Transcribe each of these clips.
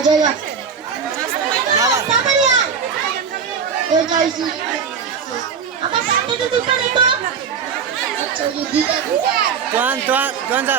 জায়গা এই গাইছি আমার সামনে তো দোকান তো আচ্ছা এই দিদা tuan sir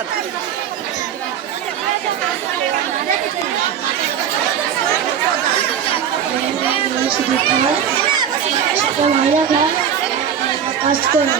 কাজ করে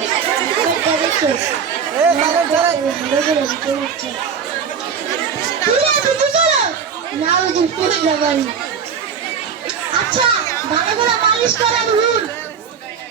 আচ্ছা ভালোগুলো মালিশ করার রুল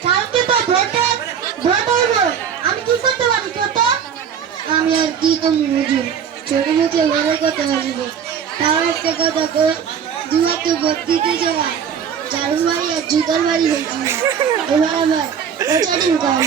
কালকে তো ভোট হইব আমি কি করতে পারি কত আমি আর কি তুমি বুঝি ছোট মুখে বড় কথা আসবে তাও একটা কথা কো দুয়াতে ভোট দিতে যাওয়া ঝাড়ু মারি আর জুতার মারি হয়েছিল এবার আমার ওচারিং করা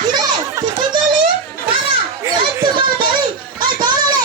কি রে তুই কি করলি তারা একটু বড় ধরি এই ধরলে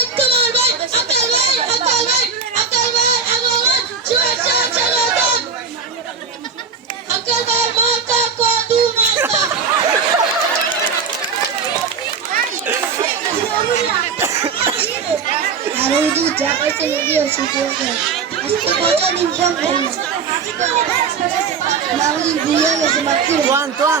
tuan